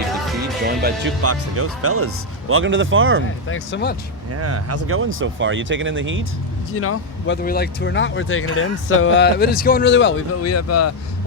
weekly feed, joined by Jukebox the Ghost. Fellas, welcome to the farm. Hey, thanks so much. Yeah, how's it going so far? You taking in the heat? You know, whether we like to or not, we're taking it in. So, but it's going really well. We have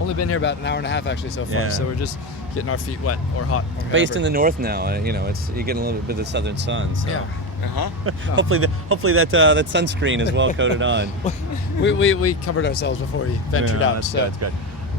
only been here about an hour and a half actually so far. Yeah. So we're just getting our feet wet or hot. Or Based in the north now, it's you're getting a little bit of the southern sun. So. Yeah. No. Hopefully that sunscreen is well coated on. we covered ourselves before we ventured out. That's so good. That's good.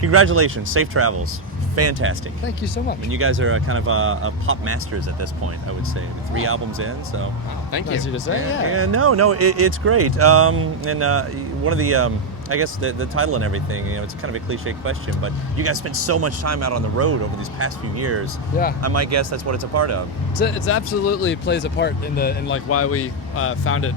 Congratulations, safe travels. Fantastic. Thank you so much. I mean, you guys are kind of a pop masters at this point, I would say. 3 albums in, so. Wow, thank you. Nice of you to say. Yeah. No, it's great. And one of the, I guess the title and everything, it's kind of a cliche question, but you guys spent so much time out on the road over these past few years. Yeah. I might guess that's what it's a part of. It's absolutely plays a part in like why we found it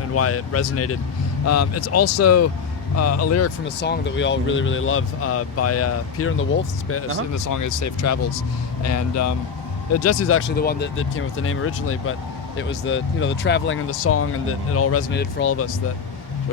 and why it resonated. It's also a lyric from a song that we all really, really love by Peter and the Wolf. And the song is Safe Travels. And Jesse's actually the one that came up with the name originally, but it was the traveling and the song and that it all resonated for all of us that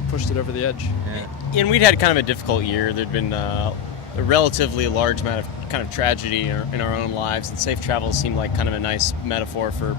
pushed it over the edge. Yeah. And we'd had kind of a difficult year. There'd been a relatively large amount of kind of tragedy in our own lives, and Safe Travels seemed like kind of a nice metaphor for,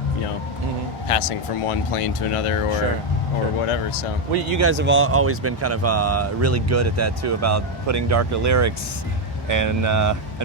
passing from one plane to another or whatever. So well, you guys have always been kind of really good at that too, about putting darker lyrics and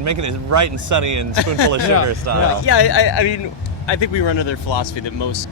making it bright and sunny and spoonful of sugar style. Yeah, I mean, I think we were under their philosophy that most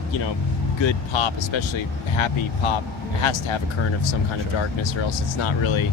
good pop, especially happy pop, has to have a current of some kind of darkness, or else it's not really.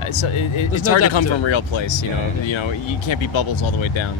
It's hard to come from a real place, you can't be bubbles all the way down,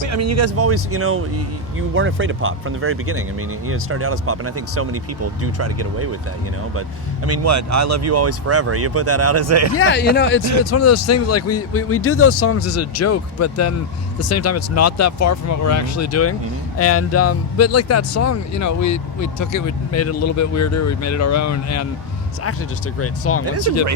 I mean, you guys have always, you weren't afraid of pop from the very beginning. I mean, you started out as pop, and I think so many people do try to get away with that, But, I mean, what? I Love You Always Forever. You put that out as a... Yeah, it's one of those things, like, we do those songs as a joke, but then at the same time, it's not that far from what we're actually doing. Mm-hmm. And, but like that song, we took it, we made it a little bit weirder, we made it our own, and it's actually just a great song. Once you get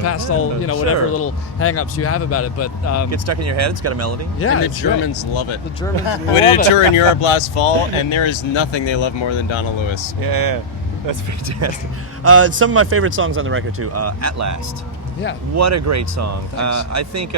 past all, whatever little hang-ups you have about it, but... Get stuck in your head, it's got a melody. Yeah, and the Germans love it. The Germans love it. We did a tour in Europe last fall, and there is nothing they love more than Donna Lewis. Yeah, that's fantastic. Some of my favorite songs on the record, too. At Last. Yeah. What a great song. Thanks. I think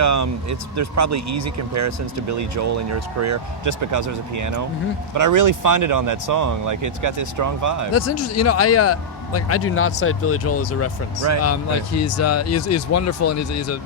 there's probably easy comparisons to Billy Joel in your career just because there's a piano. Mm-hmm. But I really find it on that song. Like, it's got this strong vibe. That's interesting. I do not cite Billy Joel as a reference. Right. He's wonderful and he's a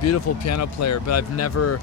beautiful piano player, but I've never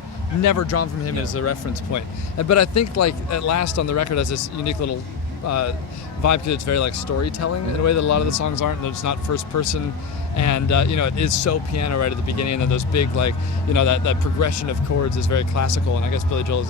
drawn from him as a reference point. But I think At Last on the record has this unique little vibe because it's very like storytelling in a way that a lot of the songs aren't. It's not first person, and it is so piano right at the beginning, and then those big that progression of chords is very classical. And I guess Billy Joel is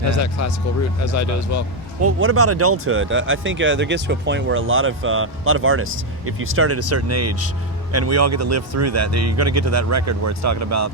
has that classical root, as I do as well. Well, what about adulthood? I think there gets to a point where a lot of artists, if you start at a certain age, and we all get to live through that, you're going to get to that record where it's talking about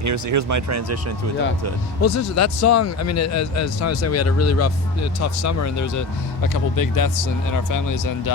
here's my transition into adulthood. Yeah. Well, since that song, I mean, as Tom was saying, we had a really rough, tough summer, and there was a couple big deaths in our families, and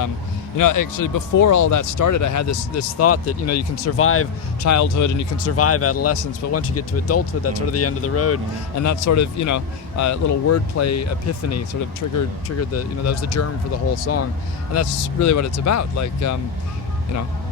actually before all that started, I had this thought that you can survive childhood and you can survive adolescence, but once you get to adulthood, that's sort of the end of the road, and that sort of little wordplay epiphany sort of triggered the that was the germ for the whole song, and that's really what it's about. Like,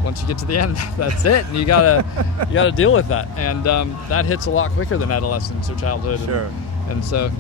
once you get to the end, that's it, and you gotta deal with that, and that hits a lot quicker than adolescence or childhood. Sure. And so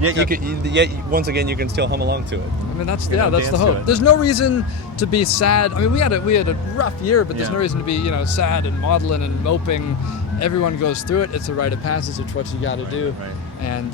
Yet once again you can still hum along to it. I mean that's the hope. There's no reason to be sad. I mean we had a rough year, but there's no reason to be sad and maudlin and moping. Everyone goes through it. It's a rite of passage. It's what you got to do, right. And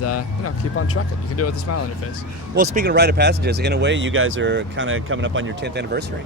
keep on trucking. You can do it with a smile on your face. Well, speaking of rite of passages, in a way, you guys are kind of coming up on your 10th anniversary.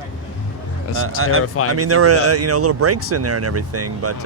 That's terrifying. I mean, there were little breaks in there and everything, but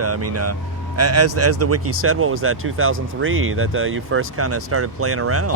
as the wiki said, what was that 2003 that you first kind of started playing around?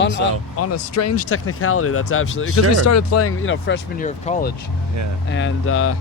On a strange technicality, that's absolutely because we started playing freshman year of college. Yeah.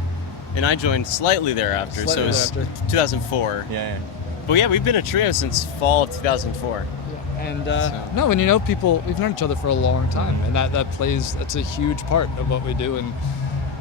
And I joined slightly thereafter, so it was 2004. Yeah. But yeah, we've been a trio since fall of 2004. And when people, we've known each other for a long time, and that's a huge part of what we do, and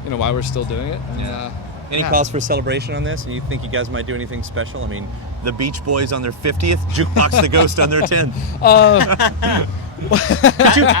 why we're still doing it. And, Any cause for celebration on this? And you think you guys might do anything special? I mean, the Beach Boys on their 50th, Jukebox the Ghost on their 10th.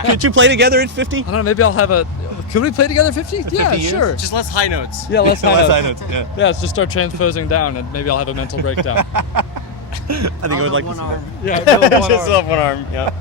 Could you play together at 50? I don't know. Maybe I'll have Could we play together 50? Yeah, 50 years? sure. Just less high notes. Yeah, less high notes. Yeah. Let's just start transposing down, and maybe I'll have a mental breakdown. I think I would like to see that. Yeah, just have one arm. Yeah.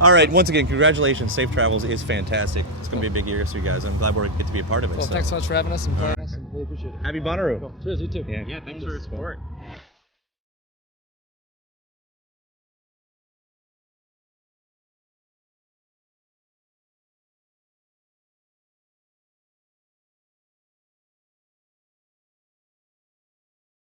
All right, once again, congratulations. Safe Travels is fantastic. It's going to be a big year for you guys. I'm glad we get to be a part of it. Well, so. thanks so much for having us and playing us, and really appreciate it. Happy Bonnaroo. Cool. Cheers, you too. Yeah. Yeah, thanks for your support.